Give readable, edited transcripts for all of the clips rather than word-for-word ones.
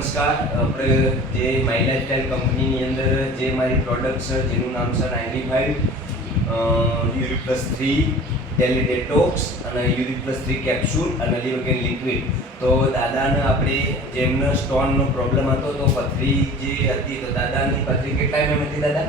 નમસ્કાર. આપણે જે માય લાઇફસ્ટાઈલ કંપનીની અંદર જે મારી પ્રોડક્ટ છે જેનું નામ છે 95 યુરિક+3 ડેલી ડેટોક્સ અને યુરિક+3 કેપ્સ્યુલ અને લિવરકેન લિક્વિડ. તો દાદાને આપણે જેમને સ્ટોનનો પ્રોબ્લેમ હતો તો પથરી જે હતી તો દાદાની પથરી કેટલા mm હતી દાદા?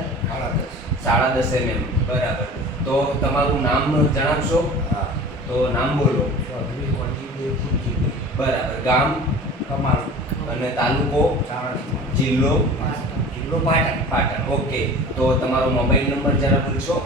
10.5 mm. બરાબર. તો તમારું નામ જણાવશો? હા. તો નામ બોલો. બરાબર. ગામ કમાલ અને તાલુકો જિલ્લો પાટણ. ઓકે. તો તમારો મોબાઈલ નંબર જરા બોલશો?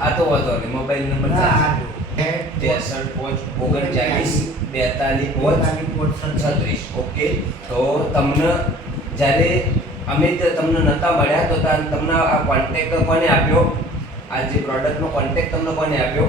આ તો વાંધો નહીં. Mobile number 6359424236. ઓકે. તો તમને જ્યારે અમે તમને નતા મળ્યા તો તમને આ કોન્ટેક્ટ કોને આપ્યો? આ જે પ્રોડક્ટનો કોન્ટેક્ટ તમને કોને આપ્યો?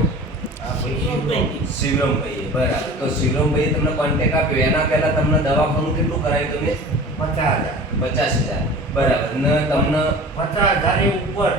શિવરામભાઈએ. બરાબર. તો શિવરામભાઈએ તમને કોન્ટેક્ટ આપ્યો એના પહેલા તમને દવાખાનું કેટલું કરાવ્યું તમે? 50,000. બરાબર. ને તમને 50,000 ઉપર.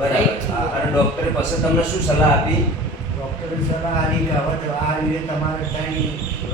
બરાબર. અને ડોક્ટરે પછી તમને શું સલાહ આપી? ડોક્ટરે સલાહ આપી કે હવે આ રીતે તમારે 3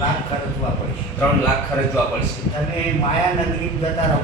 લાખ ખર્ચવા પડશે. 3 લાખ ખર્ચવા પડશે. તમે માયાનગરી જતા રહો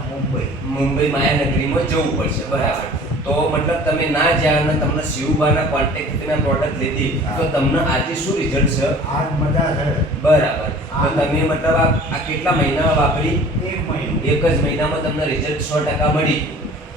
મુંબઈ માયાનગરીમાં જવું પડશે. બરાબર. તો મતલબ તમે ના જ્યાં અને તમને શિવબાના કોન્ટેક્ટ તમે પ્રોડક્ટ લીધી તો તમને આજે શું રિઝલ્ટ છે? આજ મજા છે. બરાબર. તો તમે મતલબ આ કેટલા મહિના વાપરી? 1 મહિનો. એક જ મહિનામાં તમને રિઝલ્ટ 100% મળી.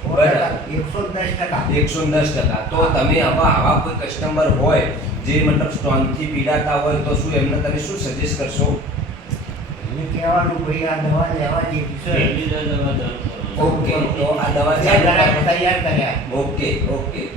બરાબર. 110%. તો તમે આવા કોઈ કસ્ટમર હોય જે મતલબ સ્ટોનથી પીડાતા હોય તો શું એમને તમે શું સજેસ્ટ કરશો? એને કહેવાનું ભાઈ આ દવા લેવા જેવી છે. ઓકે. તો આ દવા તૈયાર કર્યા. ઓકે.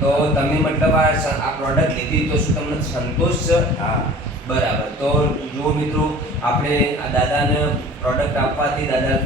તો તમે મતલબ આ પ્રોડક્ટ લીધી તો શું તમને સંતોષ છે? હા. બરાબર. તો જો મિત્રો આપણે આ દાદાને પ્રોડક્ટ આપવાથી દાદા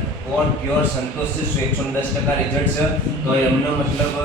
પ્યોર સંતોષ છે. 110% રિઝલ્ટ છે. તો એમનો મતલબ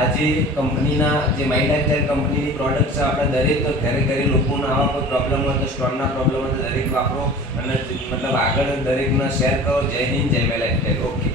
આજે કંપનીના જે માય લાઇફસ્ટાઈલ કંપનીની પ્રોડક્ટ છે આપણે દરેક ઘરે લોકોને આવા કોઈ પ્રોબ્લેમ હોય તો સ્ટોનના પ્રોબ્લેમ હોય તો દરેક વાપરો અને મતલબ આગળ દરેકને શેર કરો. જય હિન્દ, જય માય લાઇફસ્ટાઈલ. ઓકે.